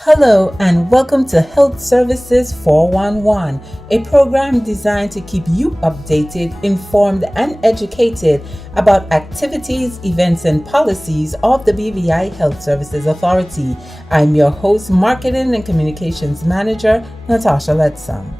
Hello and welcome to Health Services 411, a program designed to keep you updated, informed, and educated about activities, events, and policies of the BVI Health Services Authority. I'm your host, Marketing and Communications Manager, Natasha Letzam.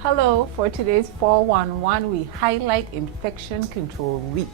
Hello, for today's 411, we highlight Infection Control Week.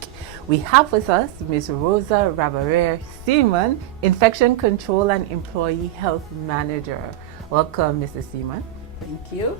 We have with us Ms. Rosa Rabarer-Seaman, Infection Control and Employee Health Manager. Welcome, Mrs. Seaman. Thank you.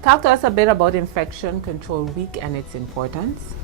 Talk to us a bit about Infection Control Week and its importance.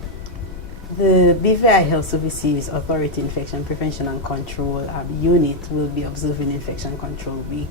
The BVI Health Services Authority Infection Prevention and Control Unit will be observing Infection Control Week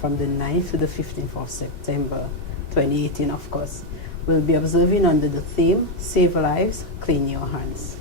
from the 9th to the 15th of September 2018, of course. We'll be observing under the theme, Save Lives, Clean Your Hands.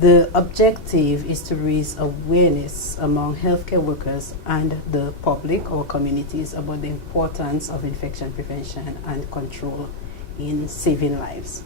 The objective is to raise awareness among healthcare workers and the public or communities about the importance of infection prevention and control in saving lives.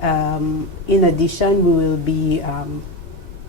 In addition, we will be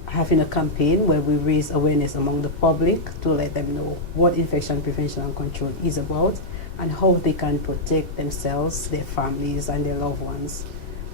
having a campaign where we raise awareness among the public to let them know what infection prevention and control is about and how they can protect themselves, their families, and their loved ones,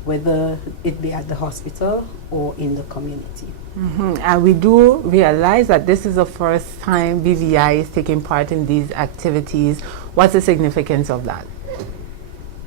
whether it be at the hospital or in the community. And we do realize that this is the first time BVI is taking part in these activities. What's the significance of that?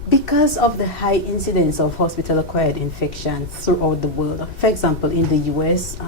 Because of the high incidence of hospital-acquired infections throughout the world, for example, in the US,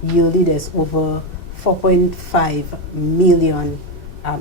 yearly there's over 4.5 million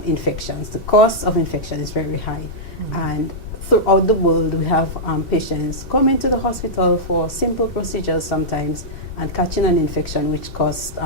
infections. The cost of infection is very high. And throughout the world, we have patients coming to the hospital for simple procedures sometimes and catching an infection which costs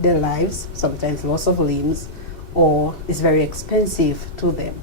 their lives, sometimes loss of limbs, or is very expensive to them.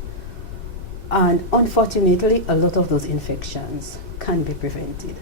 And unfortunately, a lot of those infections can be prevented.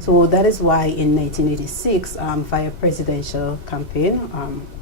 So that is why in 1986, via presidential campaign,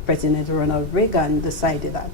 President Ronald Reagan decided that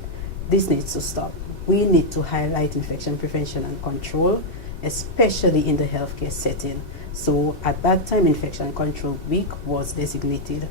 this needs to stop. We need to highlight infection prevention and control, especially in the healthcare setting. So at that time, Infection Control Week was designated.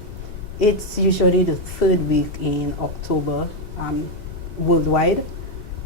It's usually the third week in October worldwide.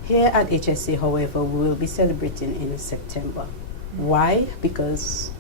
Here at HSA, however, we will be celebrating in September. Why? Because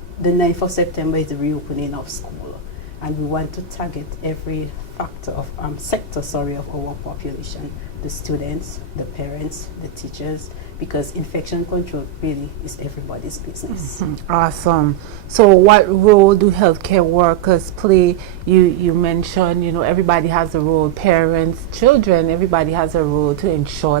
the 9th of September is the reopening of school, and we want to target every sector of our population, the students, the parents, the teachers, because infection control really is everybody's business. Awesome. So what role do healthcare workers play? You mentioned, everybody has a role, parents, children, everybody has a role to ensure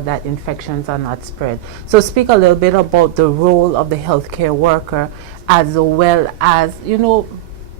that infections are not spread. So speak a little bit about the role of the healthcare worker as well as,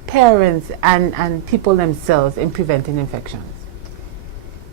parents and people themselves in preventing infections.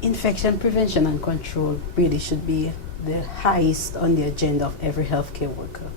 Infection prevention and control really should be the highest on the agenda of every healthcare worker.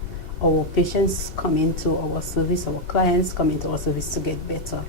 Our patients come into our service, our clients come into our service to get better,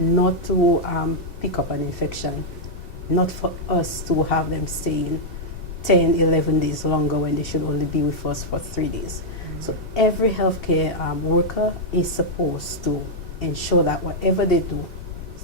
not to pick up an infection, not for us to have them staying 10, 11 days longer when they should only be with us for 3 days. So every healthcare worker is supposed to ensure that whatever they do,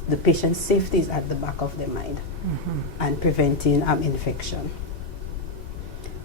the patient's safety is at the back of their mind and preventing infection.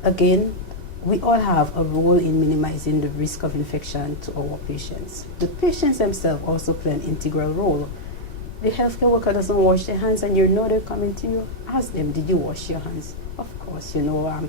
Again, we all have a role in minimizing the risk of infection to our patients. The patients themselves also play an integral role. The healthcare worker doesn't wash their hands and they're coming to you, ask them, did you wash your hands? Of course,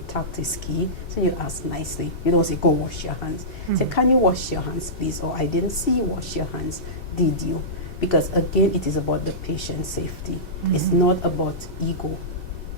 tact is key, so you ask nicely. You don't say, go wash your hands. Say, can you wash your hands, please? Or I didn't see you wash your hands, did you? Because again, it is about the patient's safety. It's not about ego.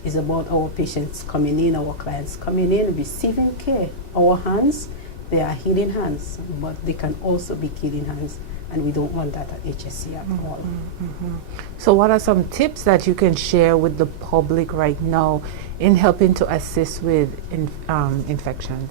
It's about our patients coming in, our clients coming in, receiving care. Our hands, they are healing hands, but they can also be killing hands. And we don't want that at HSC at all. So what are some tips that you can share with the public right now in helping to assist with infections?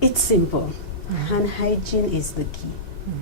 It's simple. Hand hygiene is the key.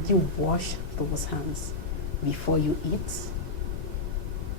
You wash those hands before you eat,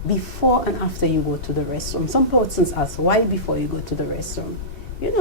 before and after you go to the restroom. Some persons ask, why before you go to the restroom?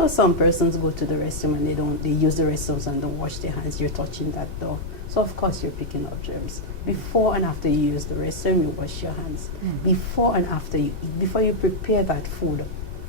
Some persons go to the restroom and they use the restrooms and don't wash their hands. You're touching that door. So of course you're picking up germs. Before and after you use the restroom, you wash your hands. Before and after you eat, before you prepare that food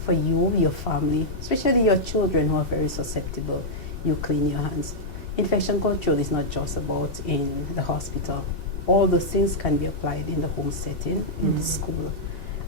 for you, your family, especially your children who are very susceptible, you clean your hands. Infection control is not just about in the hospital. All those things can be applied in the home setting, in the school.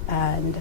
And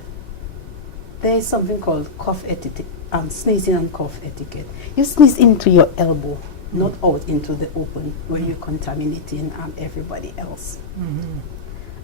there is something called cough etiquette, sneezing and cough etiquette. You sneeze into your elbow, not out into the open where you're contaminating everybody else.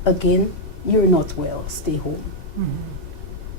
Again, you're not well, stay home.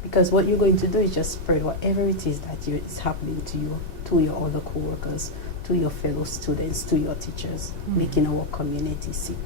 Because what you're going to do is just spread whatever it is that is happening to you, to your other co-workers, to your fellow students, to your teachers, making our community sick.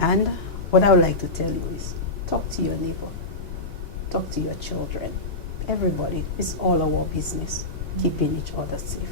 And what I would like to tell you is, talk to your neighbor, talk to your children, everybody. It's all our business, keeping each other safe.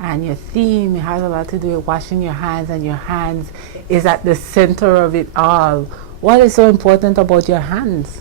And your theme has a lot to do with washing your hands, and your hands is at the center of it all. What is so important about your hands?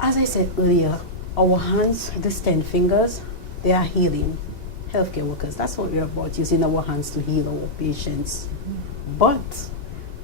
As I said earlier, our hands, these 10 fingers, they are healing healthcare workers. That's what we're about, using our hands to heal our patients. But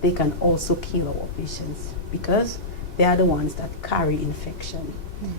they can also kill our patients because they are the ones that carry infection.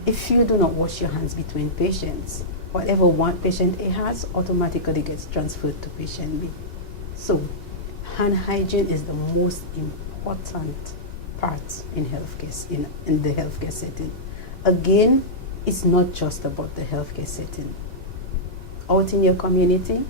If you do not wash your hands between patients, whatever one patient A has automatically gets transferred to patient B. So hand hygiene is the most important part in healthcare, in the healthcare setting. Again, it's not just about the healthcare setting. Out in your community,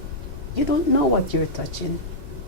you don't know what you're touching.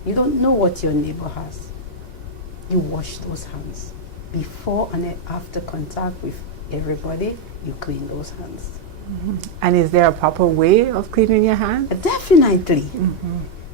You don't know what your neighbor has. You wash those hands. Before and after contact with everybody, you clean those hands. And is there a proper way of cleaning your hands? Definitely.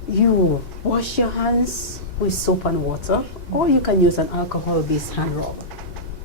You wash your hands with soap and water, or you can use an alcohol-based hand rub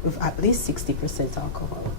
with at least 60% alcohol.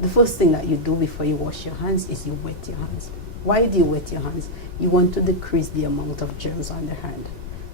The first thing that you do before you wash your hands is you wet your hands. Why do you wet your hands? You want to decrease the amount of germs on the hand.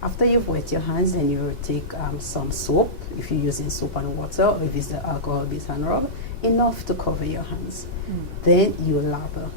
After you've wet your hands, then you will take some soap, if you're using soap and water, or if it's the alcohol-based hand rub, enough to cover your hands. Then you lather.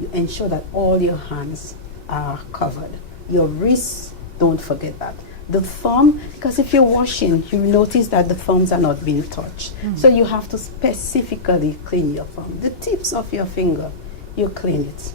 You ensure that all your hands are covered. Your wrists, don't forget that. The thumb, because if you're washing, you notice that the thumbs are not being touched. So you have to specifically clean your thumb. The tips of your finger, you clean it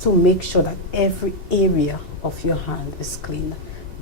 to make sure that every area of your hand is clean.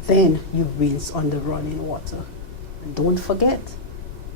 Then you rinse on the running water. And don't forget,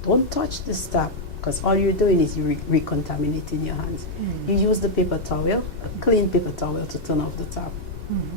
don't touch the tap, because all you're doing is you're recontaminating your hands. You use the paper towel, a clean paper towel, to turn off the tap.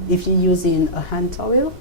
If you're using a hand towel,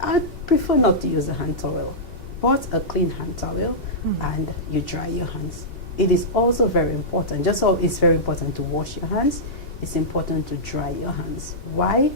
I'd prefer not to use a hand towel, but a clean hand towel, and you dry your hands. It is also very important, just how it's very important to wash your hands, it's important to dry your hands. Why?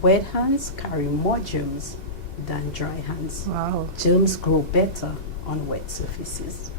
Wet hands carry more germs than dry hands. Wow. Germs grow better on wet surfaces.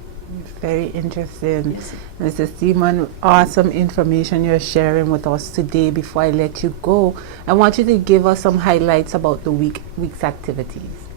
Very interesting. Yes. Mr. Seaman, awesome information you're sharing with us today. Before I let you go, I want you to give us some highlights about the week's activities.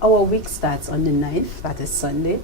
Our week starts on the 9th, that is Sunday.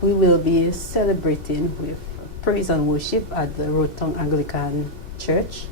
We will be celebrating with praise and worship at the Roton Anglican Church.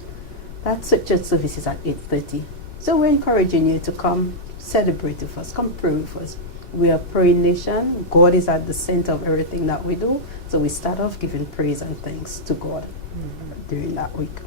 That church service is at 8:30. So we're encouraging you to come celebrate with us, come pray with us. We are a praying nation. God is at the center of everything that we do. So we start off giving praise and thanks to God during that week.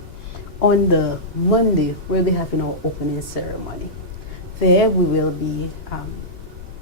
On the Monday, we'll be having our opening ceremony. There we will be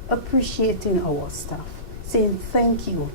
appreciating our staff, saying thank you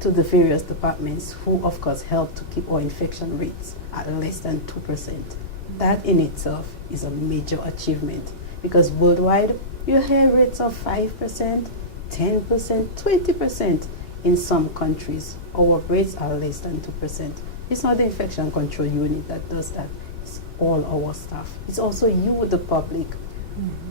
to the various departments who, of course, help to keep our infection rates at less than 2%. That in itself is a major achievement, because worldwide, you hear rates of 5%, 10%, 20%. In some countries, our rates are less than 2%. It's not the infection control unit that does that. It's all our staff. It's also you, the public,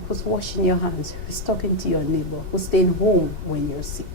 who's washing your hands, who's talking to your neighbor, who's staying home when you're sick.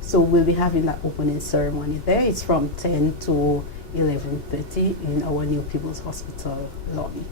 So we'll be having that opening ceremony there. It's from 10 to 11:30 in our New People's Hospital lobby.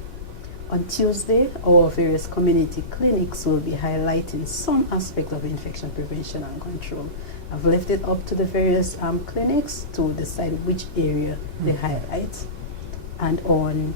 On Tuesday, our various community clinics will be highlighting some aspect of infection prevention and control. I've left it up to the various clinics to decide which area they highlight. And on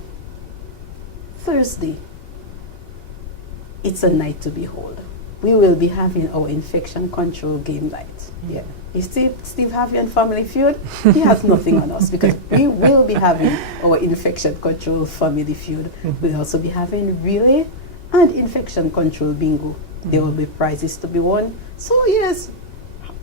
Thursday, it's a night to behold. We will be having our infection control game night. Yeah. You Steve Harvey and Family Feud, he has nothing on us because we will be having our infection control family feud. We'll also be having relay and infection control bingo. There will be prizes to be won. So yes,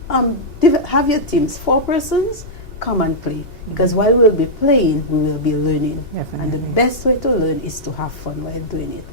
have your teams, 4 persons, come and play. Because while we'll be playing, we will be learning. Definitely. And the best way to learn is to have fun while doing it.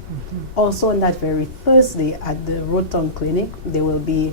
Also on that very Thursday at the Roton Clinic, there will be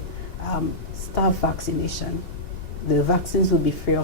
staff vaccination. The vaccines will be free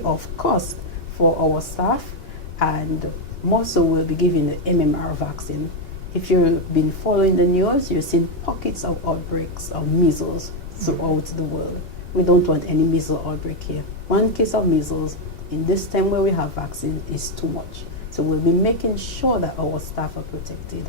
of cost for our staff, and more so we'll be giving the MMR vaccine. If you've been following the news, you've seen pockets of outbreaks of measles throughout the world. We don't want any measles outbreak here. 1 case of measles in this time where we have vaccine is too much. So we'll be making sure that our staff are protected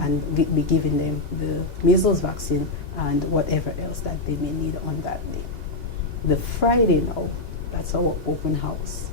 and be giving them the measles vaccine and whatever else that they may need on that day. The Friday now, that's our open house.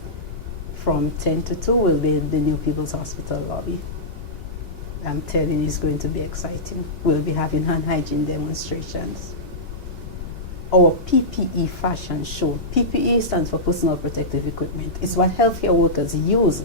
From 10 to 2 will be in the New People's Hospital lobby. I'm telling you, it's going to be exciting. We'll be having hand hygiene demonstrations. Our PPE fashion show. PPE stands for personal protective equipment. It's what healthcare workers use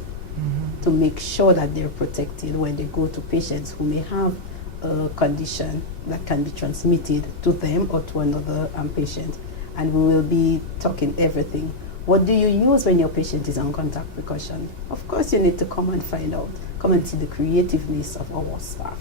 to make sure that they're protected when they go to patients who may have a condition that can be transmitted to them or to another patient. And we will be talking everything. What do you use when your patient is on contact precaution? Of course, you need to come and find out. Come and see the creativeness of our staff.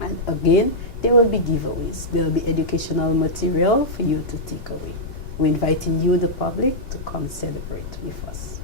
And again, there will be giveaways. There will be educational material for you to take away. We're inviting you, the public, to come celebrate with us.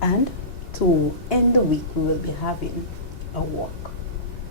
And to end the week, we will be having a walk.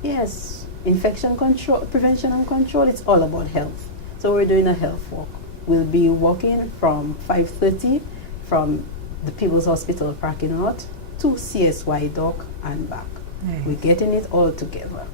Yes, infection control, prevention and control, it's all about health. So we're doing a health walk. We'll be walking from 5:30 from the People's Hospital parking lot to CSY Dock and back. Nice. We're getting it all together.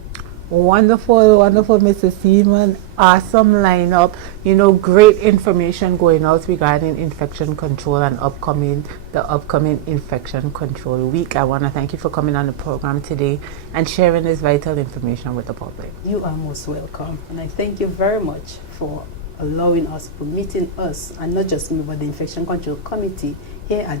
Wonderful, wonderful, Mrs. Seaman. Awesome lineup. You know, great information going out regarding infection control and the upcoming infection control week. I want to thank you for coming on the program today and sharing this vital information with the public. You are most welcome. And I thank you very much for allowing us, permitting us, and not just me, but the Infection Control Committee here at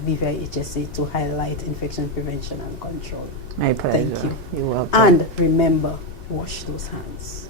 BVI-HSA to highlight infection prevention and control. My pleasure. Thank you. You're welcome. And remember, wash those hands.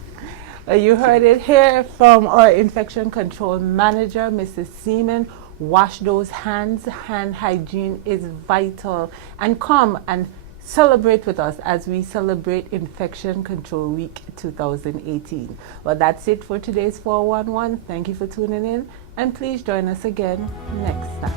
You heard it here from our infection control manager, Mrs. Seaman. Wash those hands. Hand hygiene is vital. And come and celebrate with us as we celebrate Infection Control Week 2018. Well, that's it for today's 411. Thank you for tuning in, and please join us again next time.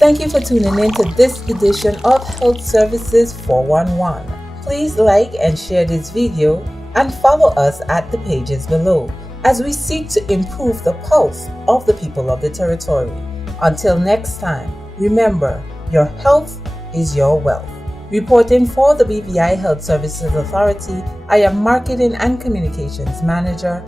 Thank you for tuning in to this edition of Health Services 411. Please like and share this video and follow us at the pages below as we seek to improve the pulse of the people of the territory. Until next time, remember, your health is your wealth. Reporting for the BVI Health Services Authority, I am Marketing and Communications Manager,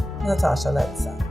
Natasha Letza.